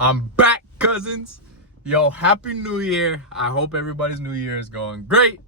I'm back, cousins. Yo, happy New Year. I hope everybody's New Year is going great.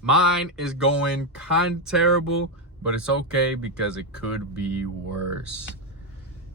Mine is going kind of terrible, but it's okay because it could be worse.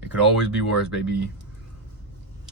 It could always be worse, baby.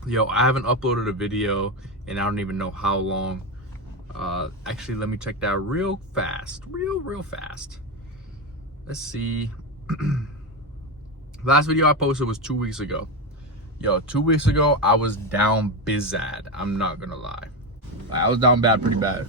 Yo, I haven't uploaded a video and I don't even know how long. Actually, let me check that real fast. Real fast. Let's see. Last video I posted was 2 weeks ago. Yo, 2 weeks ago, I was down bizzad. I'm not gonna lie. I was down bad, pretty bad.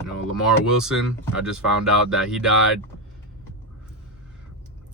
You know, Lamar Wilson, I just found out that he died.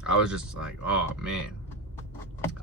I was just like, oh man.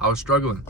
I was struggling,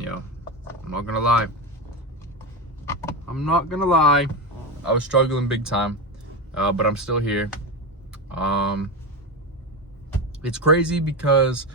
yo. I'm not gonna lie. I was struggling big time, but I'm still here. It's crazy because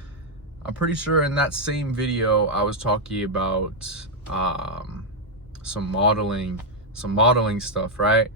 I'm pretty sure in that same video I was talking about some modeling stuff, right?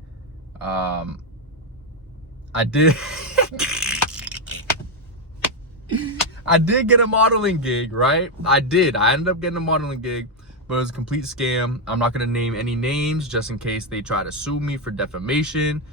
I did I did get a modeling gig, right? I ended up getting a modeling gig, but it was a complete scam. I'm not gonna name any names just in case they try to sue me for defamation.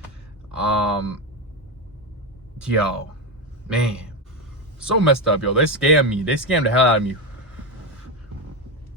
Yo, man, so messed up, yo. They scammed me. They scammed the hell out of me.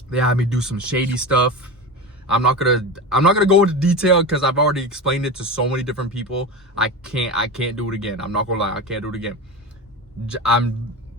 They had me do some shady stuff. I'm not gonna go into detail because I've already explained it to so many different people. I can't do it again. I'm not gonna lie, I can't do it again.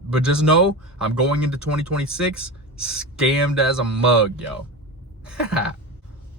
But just know I'm going into 2026 scammed as a mug, yo. But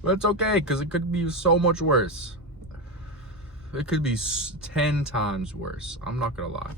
it's okay because it could be so much worse. It could be 10 times worse. I'm not gonna lie.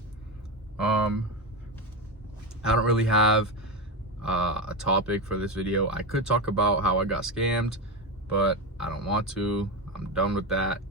I don't really have a topic for this video. I could talk about how I got scammed, but I don't want to. I'm done with that.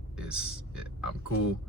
I'm cool.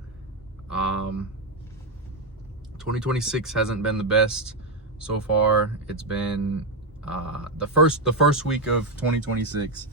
2026 hasn't been the best so far. It's been the first week of 2026,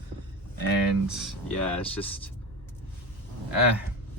and yeah, it's just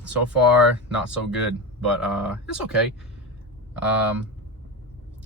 so far not so good, but it's okay.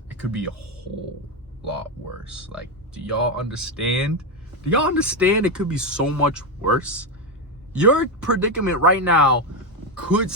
It could be a whole lot worse. Like, do y'all understand? It could be so much worse? Your predicament right now could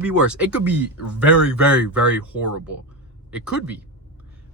be worse. It could be very, very, very horrible. It could be,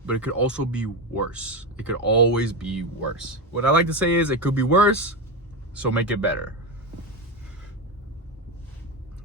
but it could also be worse. It could always be worse. What I like to say is it could be worse, so make it better.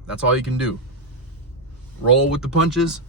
That's all you can do. Roll with the punches.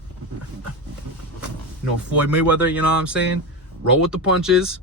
You know, Floyd Mayweather, you know what I'm saying? Roll with the punches.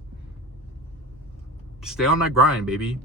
Stay on that grind, baby.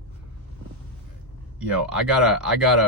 Yo, I got a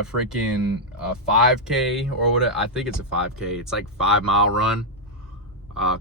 freaking 5K or whatever. I think it's a 5K. It's like 5-mile run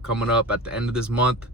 coming up at the end of this month,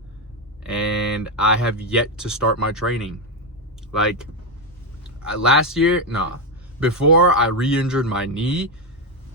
and I have yet to start my training. Like last year, before I re-injured my knee,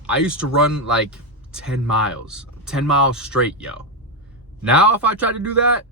I used to run like 10 miles straight, yo. Now if I try to do that,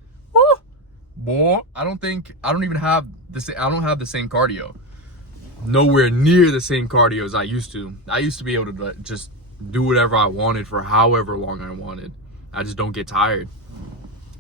boy, I don't have the same cardio. Nowhere near the same cardio as I used to. I used to be able to just do whatever I wanted for however long I wanted. I just don't get tired.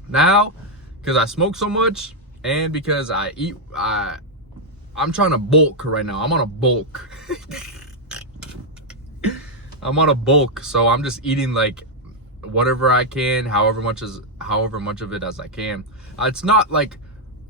Now, because I smoke so much and because I eat, I'm trying to bulk right now. I'm on a bulk. So I'm just eating like whatever I can, however much of it as I can. It's not like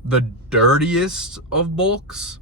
the dirtiest of bulks,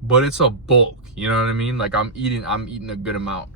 but it's a bulk, you know what I mean? Like I'm eating a good amount.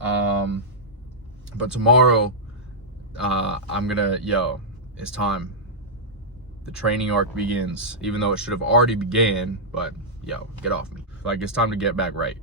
But tomorrow, it's time. The training arc begins, even though it should have already began, but yo, get off me. Like, it's time to get back right.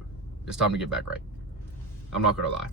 I'm not gonna lie.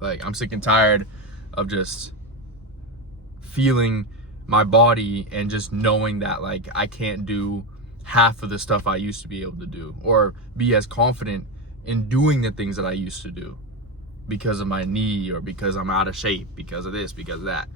Like, I'm sick and tired of just feeling my body and just knowing that like I can't do half of the stuff I used to be able to do, or be as confident in doing the things that I used to do because of my knee, or because I'm out of shape, because of this, because of that.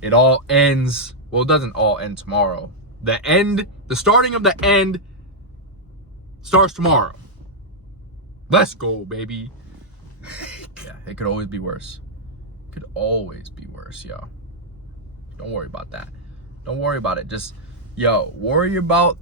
It all ends, well, it doesn't all end tomorrow. The starting of the end starts tomorrow. Let's go, baby. Yeah, it could always be worse. Could always be worse, yo. Could Don't worry about that. Don't worry about it. Just, worry about,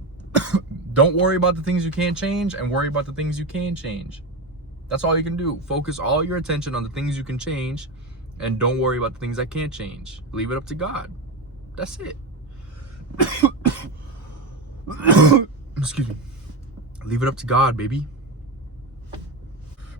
don't worry about the things you can't change and worry about the things you can change. That's all you can do. Focus all your attention on the things you can change and don't worry about the things that can't change. Leave it up to God. That's it. Excuse me. Leave it up to God, baby.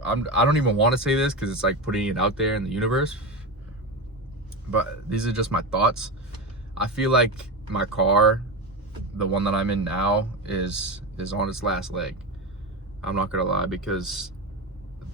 I don't even want to say this because it's like putting it out there in the universe. But these are just my thoughts. I feel like my car, the one that I'm in now, is on its last leg. I'm not gonna lie, because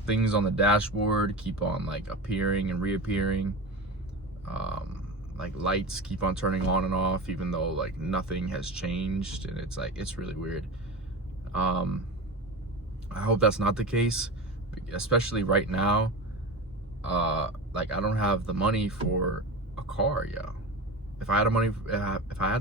things on the dashboard keep on like appearing and reappearing. Like lights keep on turning on and off, even though like nothing has changed, and it's really weird. I hope that's not the case, especially right now. Like I don't have the money for a car, If I had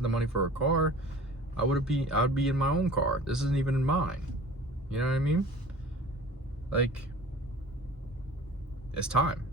the money for a car, I would be in my own car. This isn't even in mine. You know what I mean? Like, it's time.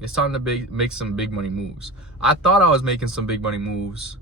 It's time to make some big money moves. I thought I was making some big money moves,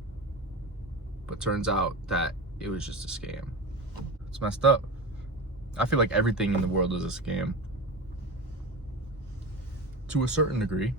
but turns out that it was just a scam. It's messed up. I feel like everything in the world is a scam. To a certain degree.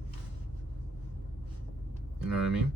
You know what I mean?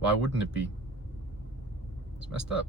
Why wouldn't it be? It's messed up.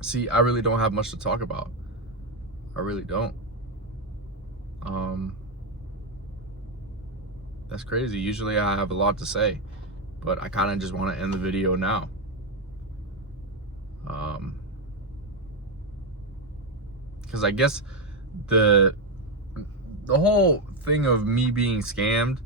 See, I really don't have much to talk about. I really don't. That's crazy. Usually I have a lot to say, but I kind of just want to end the video now. Because I guess the whole thing of me being scammed,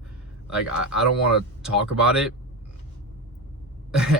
like I don't want to talk about it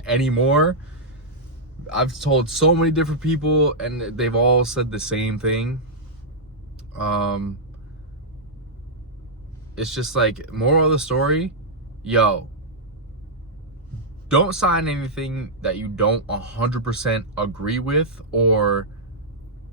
anymore. I've told so many different people and they've all said the same thing. It's just like, moral of the story, don't sign anything that you don't 100% agree with, or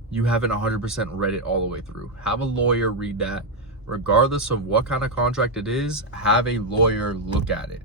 you haven't 100% read it all the way through. Have a lawyer read that. Regardless of what kind of contract it is, have a lawyer look at it.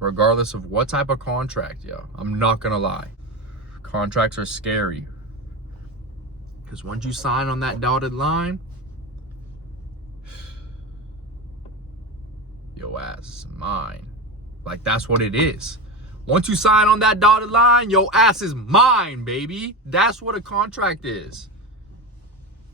Regardless of what type of contract, I'm not gonna lie. Contracts are scary. Because once you sign on that dotted line, your ass is mine. Like, that's what it is. Once you sign on that dotted line, your ass is mine, baby. That's what a contract is.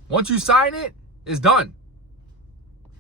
Once you sign it, it's done.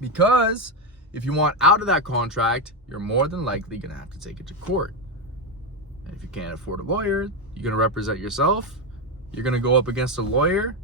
Because if you want out of that contract, you're more than likely gonna have to take it to court. And if you can't afford a lawyer, you're gonna represent yourself. You're gonna go up against a lawyer.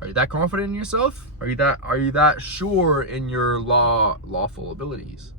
Are you that confident in yourself? Are you that sure in your lawful abilities?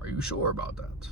Are you sure about that?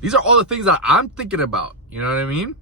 These are all the things that I'm thinking about. You know what I mean?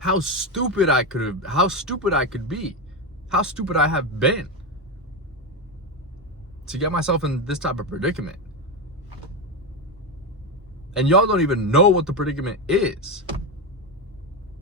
How stupid I could be. How stupid I have been to get myself in this type of predicament. And y'all don't even know what the predicament is.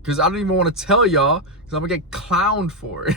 Because I don't even want to tell y'all, because I'm going to get clowned for it.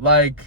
Like,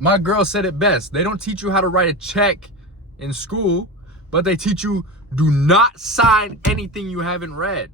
my girl said it best. They don't teach you how to write a check in school, but they teach you, do not sign anything you haven't read.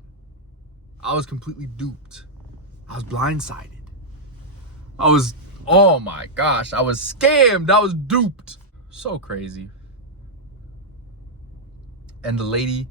I was completely duped. I was blindsided. Oh my gosh, I was scammed. I was duped. So crazy. And the lady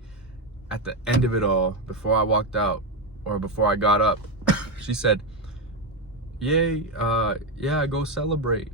at the end of it all, before I walked out, or before I got up, she said, yay, yeah, go celebrate.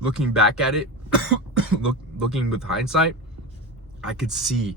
Looking back at it, looking with hindsight, I could see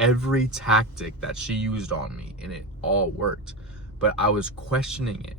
every tactic that she used on me, and it all worked. But I was questioning it.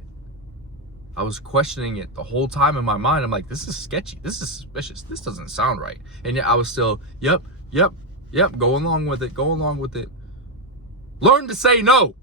I was questioning it the whole time in my mind. I'm like, this is sketchy. This is suspicious. This doesn't sound right. And yet I was still, yep, go along with it. Learn to say no.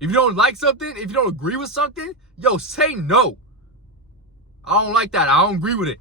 If you don't like something, if you don't agree with something, say no. I don't like that. I don't agree with it.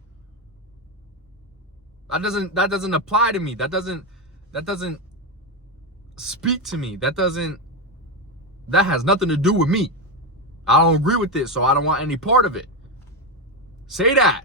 That doesn't apply to me. That doesn't speak to me. That has nothing to do with me. I don't agree with it, so I don't want any part of it. Say that.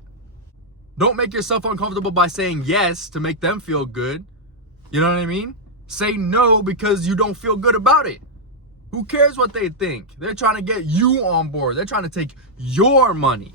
Don't make yourself uncomfortable by saying yes to make them feel good. You know what I mean? Say no because you don't feel good about it. Who cares what they think? They're trying to get you on board. They're trying to take your money.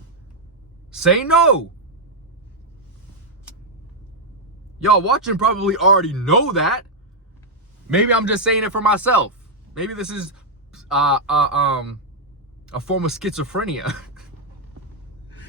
Say no. Y'all watching probably already know that. Maybe I'm just saying it for myself. Maybe this is a form of schizophrenia.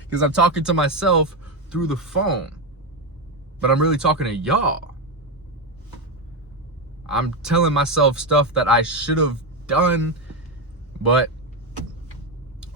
Because I'm talking to myself through the phone. But I'm really talking to y'all. I'm telling myself stuff that I should have done. But,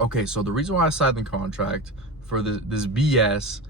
okay, so the reason why I signed the contract for this BS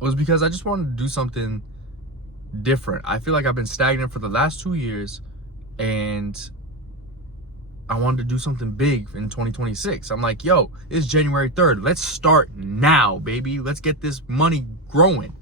was because I just wanted to do something different. I feel like I've been stagnant for the last 2 years, and I wanted to do something big in 2026. I'm like, yo, it's January 3rd. Let's start now, baby. Let's get this money growing.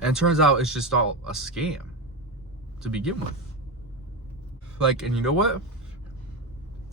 And it turns out it's just all a scam to begin with. Like, and you know what?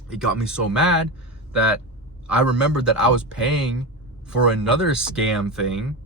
It got me so mad that I remembered that I was paying for another scam thing.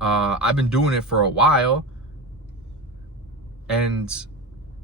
I've been doing it for a while, and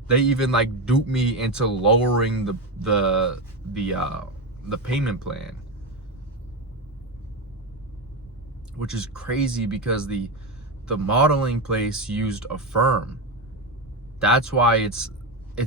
they even like duped me into lowering the payment plan, which is crazy because the modeling place used a firm. That's why it's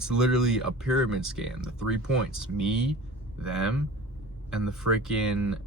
literally a pyramid scam. The 3 points: me, them, and the freaking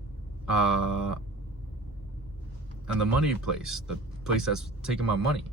and the money place, the place that's taking my money.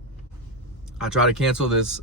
I tried to cancel this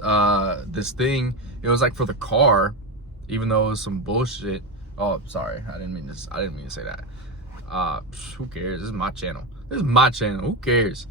thing. It was like for the car, even though it was some bullshit. Oh, sorry, I didn't mean to say that. Who cares? This is my channel. Who cares?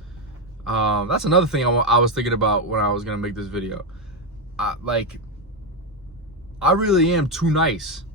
That's another thing I was thinking about when I was gonna make this video. I really am too nice.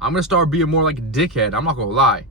I'm gonna start being more like a dickhead. I'm not gonna lie.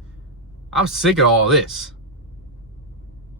I'm sick of all this.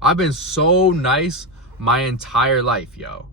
I've been so nice my entire life, yo.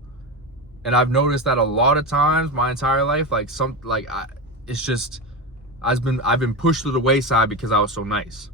And I've noticed that a lot of times my entire life, it's just I've been pushed to the wayside because I was so nice.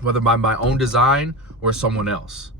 Whether by my own design or someone else.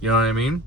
You know what I mean?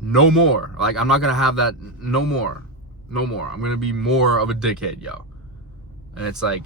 No more. Like, I'm not gonna have that. No more. I'm gonna be more of a dickhead, yo. And it's like,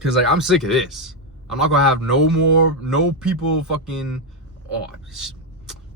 cause like I'm sick of this. I'm not gonna have no people fucking. Oh,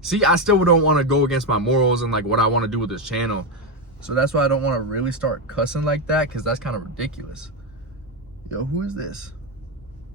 see, I still don't want to go against my morals and like what I want to do with this channel. So that's why I don't want to really start cussing like that, because that's kind of ridiculous. Yo, who is this?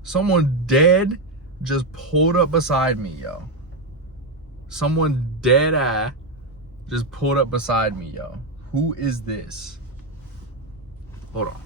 Someone dead just pulled up beside me, yo. Someone dead just pulled up beside me, yo. Who is this? Hold on.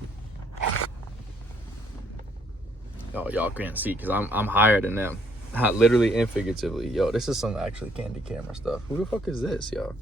Oh, y'all can't see because I'm higher than them. Literally and figuratively. Yo, this is some actually candy camera stuff. Who the fuck is this, yo?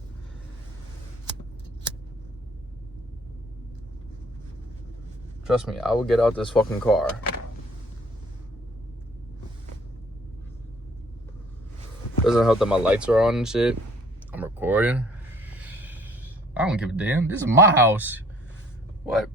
Trust me, I will get out this fucking car. Doesn't help that my lights are on and shit. I'm recording. I don't give a damn. This is my house. What?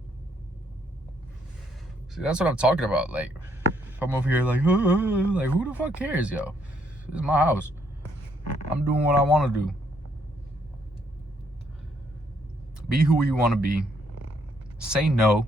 See, that's what I'm talking about. Like, if I'm over here like who the fuck cares, yo? This is my house. I'm doing what I want to do. Be who you want to be. Say no.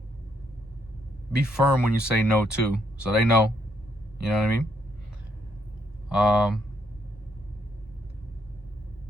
Be firm when you say no too, so they know. You know what I mean?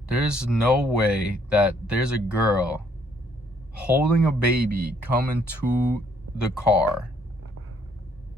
There's no way that there's a girl holding a baby coming to the car.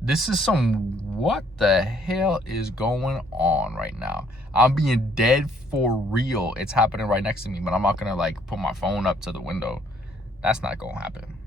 This is what the hell is going on right now? I'm being dead for real. It's happening right next to me, but I'm not gonna like put my phone up to the window. That's not gonna happen.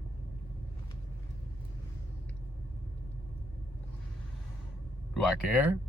Do I care?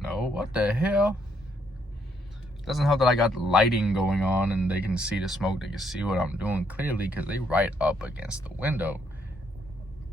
No, what the hell? Doesn't help that I got lighting going on and they can see the smoke. They can see what I'm doing clearly because they right up against the window.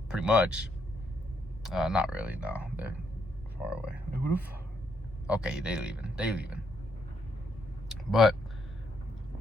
Pretty much. Not really, no. They're far away. Who the fuck? Okay, they leaving. But, is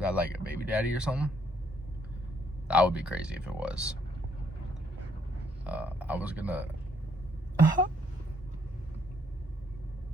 that like a baby daddy or something? That would be crazy if it was. I was gonna...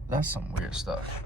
That's some weird stuff.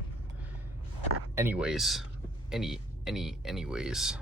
Anyways. Anyways.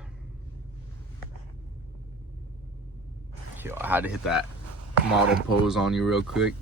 Yo, I had to hit that model pose on you real quick.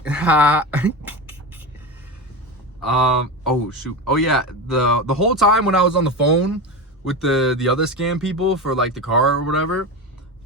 Oh shoot. Oh yeah, the whole time when I was on the phone with the other scam people for like the car or whatever,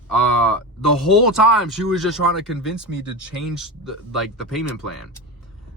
the whole time she was just trying to convince me to change the payment plan.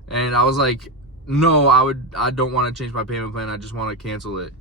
And I was like, no, I don't want to change my payment plan. I just want to cancel it.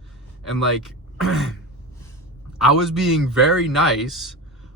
And like I was being very nice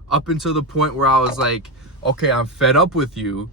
up until the point where I was like, okay, I'm fed up with you,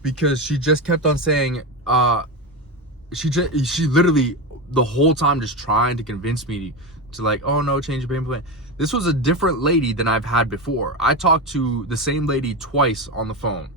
because she just kept on saying, she literally the whole time just trying to convince me to like, oh no, change your payment plan. This was a different lady than I've had before. I talked to the same lady twice on the phone.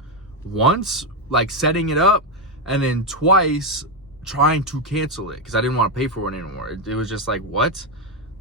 Once like setting it up, and then twice trying to cancel it because I didn't want to pay for it anymore. It was just like, what?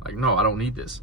Like, no, I don't need this.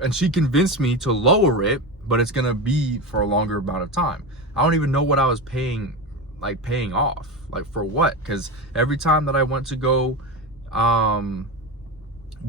And she convinced me to lower it, but it's gonna be for a longer amount of time. I don't even know what I was paying off. Like, for what? Because every time that I went to go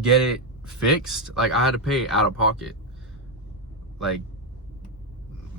get it fixed, like, I had to pay out of pocket. Like,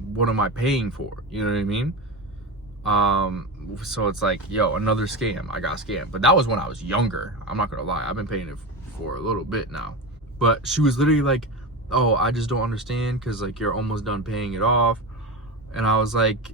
what am I paying for? You know what I mean? So it's like, yo, another scam. I got scammed. But that was when I was younger. I'm not gonna lie. I've been paying it for a little bit now. But she was literally like, oh, I just don't understand because like you're almost done paying it off. And I was like,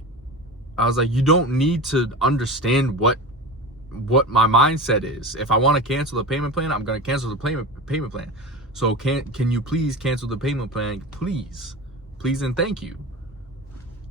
you don't need to understand what my mindset is. If I want to cancel the payment plan, I'm gonna cancel the payment plan. So can you please cancel the payment plan, please and thank you.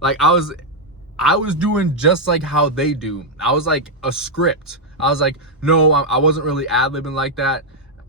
Like, I was doing just like how they do. I was like a script. I was like, no, I wasn't really ad-libbing like that,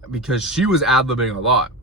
because she was ad-libbing a lot.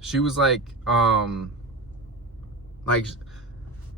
She was like,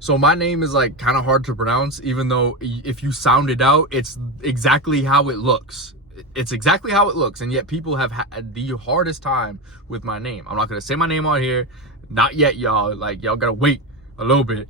so my name is like kind of hard to pronounce, even though if you sound it out, it's exactly how it looks. It's exactly how it looks. And yet people have had the hardest time with my name. I'm not going to say my name on here. Not yet, y'all. Like, y'all got to wait a little bit.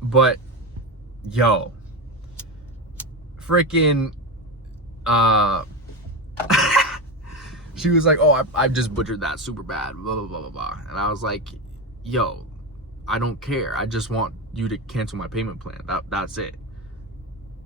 But yo, freaking, she was like, oh, I just butchered that super bad, blah, blah, blah, blah, blah. And I was like, yo, I don't care. I just want you to cancel my payment plan. That's it.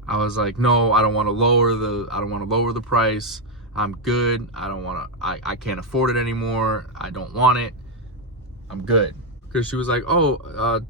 I was like, no, I don't want to lower the price. I'm good. I can't afford it anymore. I don't want it. I'm good. Because she was like, oh,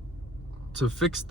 to fix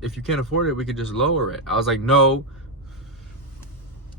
if you can't afford it, we could just lower it. I was like, no,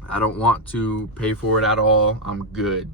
I don't want to pay for it at all. I'm good.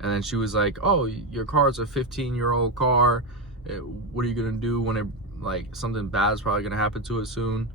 And then she was like, oh, your car's a 15-year-old car. What are you gonna do when it, like, something bad is probably gonna happen to it soon,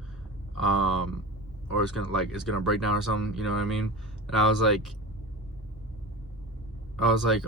or it's gonna break down or something, you know what I mean? And I was like,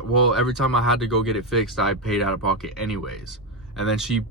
well, every time I had to go get it fixed, I paid out of pocket anyways. And then she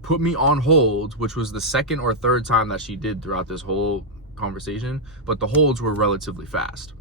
put me on hold, which was the second or third time that she did throughout this whole conversation, but the holds were relatively fast.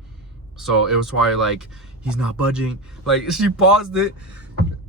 So it was probably like, he's not budging. Like, she paused it,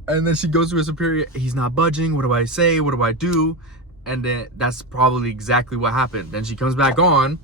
and then she goes to her superior, he's not budging. What do I say? What do I do? And then that's probably exactly what happened. Then she comes back on.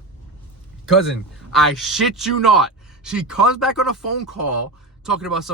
Cousin, I shit you not. She comes back on a phone call talking about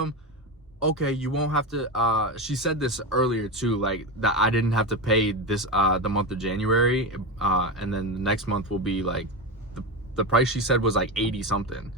okay, you won't have to, she said this earlier too, like that I didn't have to pay this, the month of January. And then the next month will be like, the price she said was like 80 something.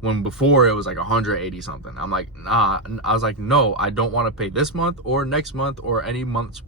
When before it was like 180 something. I'm like, nah. I was like, no, I don't want to pay this month or next month or any months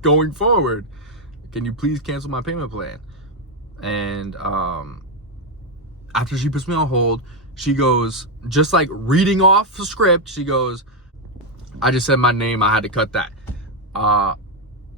going forward. Can you please cancel my payment plan? And after she puts me on hold, she goes, just like reading off the script, she goes, I just said my name, I had to cut that.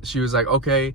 She was like, okay,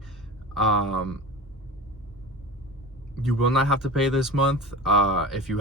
you will not have to pay this month. If you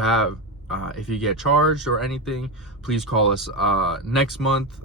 get charged or anything, please call us next month.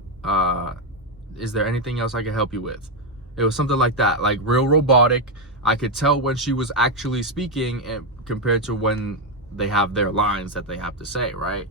Is there anything else I can help you with? It was something like that, like real robotic. I could tell when she was actually speaking and compared to when they have their lines that they have to say, right?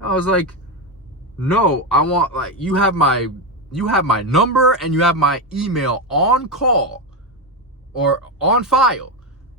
I was like, no, I want, like, you have my number and you have my email on call or on file.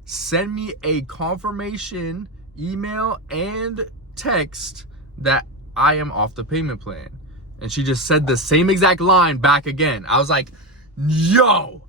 Send me a confirmation email and text that I am off the payment plan. And she just said the same exact line back again. I was like, yo,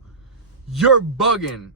you're bugging.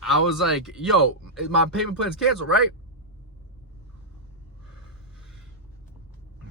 I was like, yo, my payment plan's canceled, right?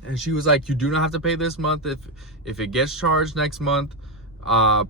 And she was like, you do not have to pay this month. If it gets charged next month,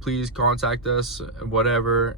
please contact us, whatever.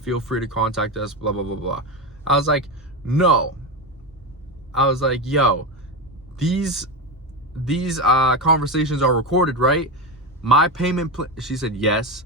Feel free to contact us, blah, blah, blah, blah. I was like, no. I was like, yo, these conversations are recorded, right? My payment plan, she said, yes.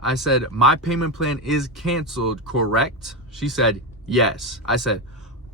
I said, my payment plan is canceled, correct? She said, yes. I said,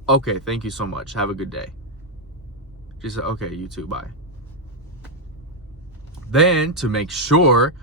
okay, thank you so much. Have a good day. She said, okay, you too, bye. Then, to make sure,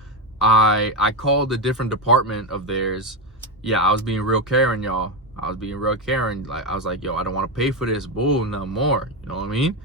I called a different department of theirs. Yeah, I was being real caring, y'all. I was being real caring. Like, I was like, yo, I don't want to pay for this bull no more. You know what I mean?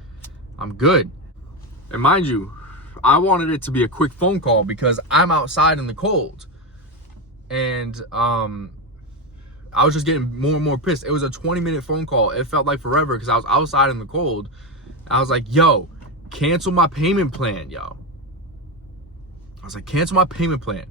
I'm good. And mind you, I wanted it to be a quick phone call because I'm outside in the cold. And I was just getting more and more pissed. It was a 20-minute phone call. It felt like forever because I was outside in the cold. I was like, yo, cancel my payment plan, yo. I was like, cancel my payment plan.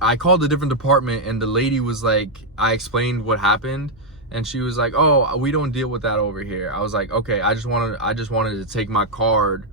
I called a different department and the lady was like, I explained what happened and she was like, oh, we don't deal with that over here. I was like, okay, I just wanted to take my card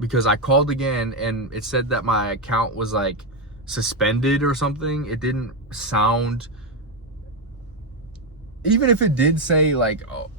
because I called again and it said that my account was like suspended or something. It didn't sound, even if it did say like, oh,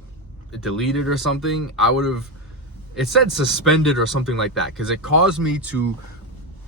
deleted or something, I would have, it said suspended or something like that because it caused me to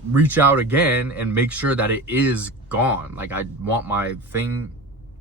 reach out again and make sure that it is gone. Like, I want my thing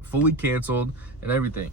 fully canceled and everything,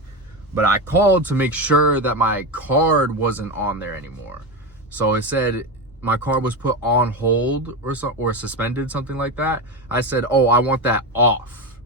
but I called to make sure that my card wasn't on there anymore. So it said my card was put on hold or suspended, something like that. I said, oh, I want that off.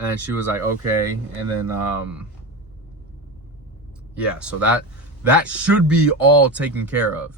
And she was like, okay. And then yeah, so that should be all taken care of.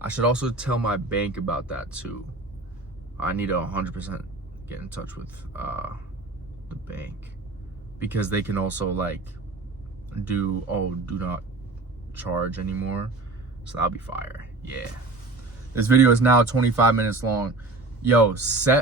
I should also tell my bank about that too. I need to 100% get in touch with the bank because they can also like do not charge anymore. So that'll be fire. Yeah. This video is now 25 minutes long. Yo,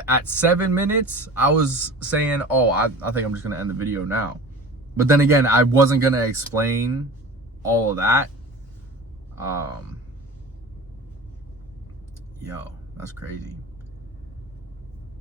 at 7 minutes, I was saying, oh, I think I'm just gonna end the video now. But then again, I wasn't gonna explain all of that. Yo, that's crazy.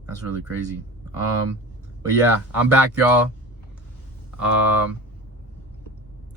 That's really crazy. But yeah, I'm back, y'all.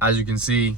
As you can see,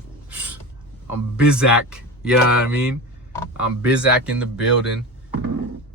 I'm Bizak. You know what I mean? I'm Bizak in the building.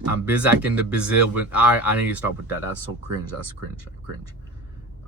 I'm Bizak in the bazillion. I need to stop with that. That's so cringe. That's cringe.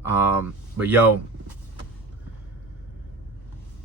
But yo,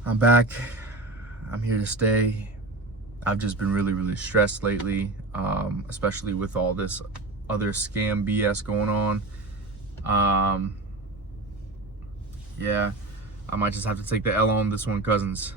I'm back. I'm here to stay. I've just been really, really stressed lately, especially with all this other scam BS going on. Yeah, I might just have to take the L on this one, cousins.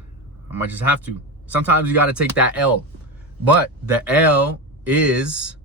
I might just have to. Sometimes you got to take that L. But the L is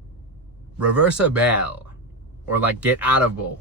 reversible, or like get outable.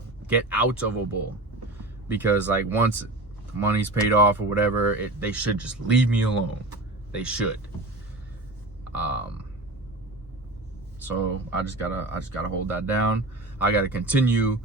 Because like once the money's paid off or whatever, they should just leave me alone. They should. So I just gotta hold that down. I gotta continue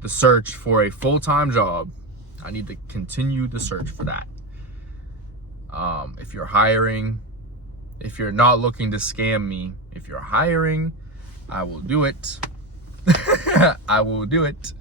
the search for a full-time job. I need to continue the search for that. If you're hiring, if you're not looking to scam me, if you're hiring, I will do it. I will do it.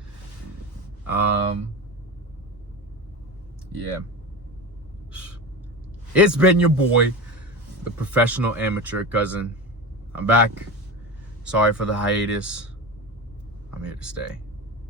Yeah. It's been your boy, the professional amateur cousin. I'm back. Sorry for the hiatus. I'm here to stay.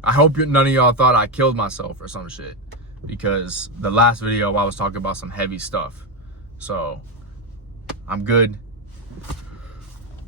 I hope none of y'all thought I killed myself or some shit, because the last video I was talking about some heavy stuff. So I'm good.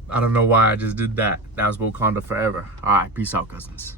I don't know why I just did that. That was Wakanda forever. All right, peace out, cousins.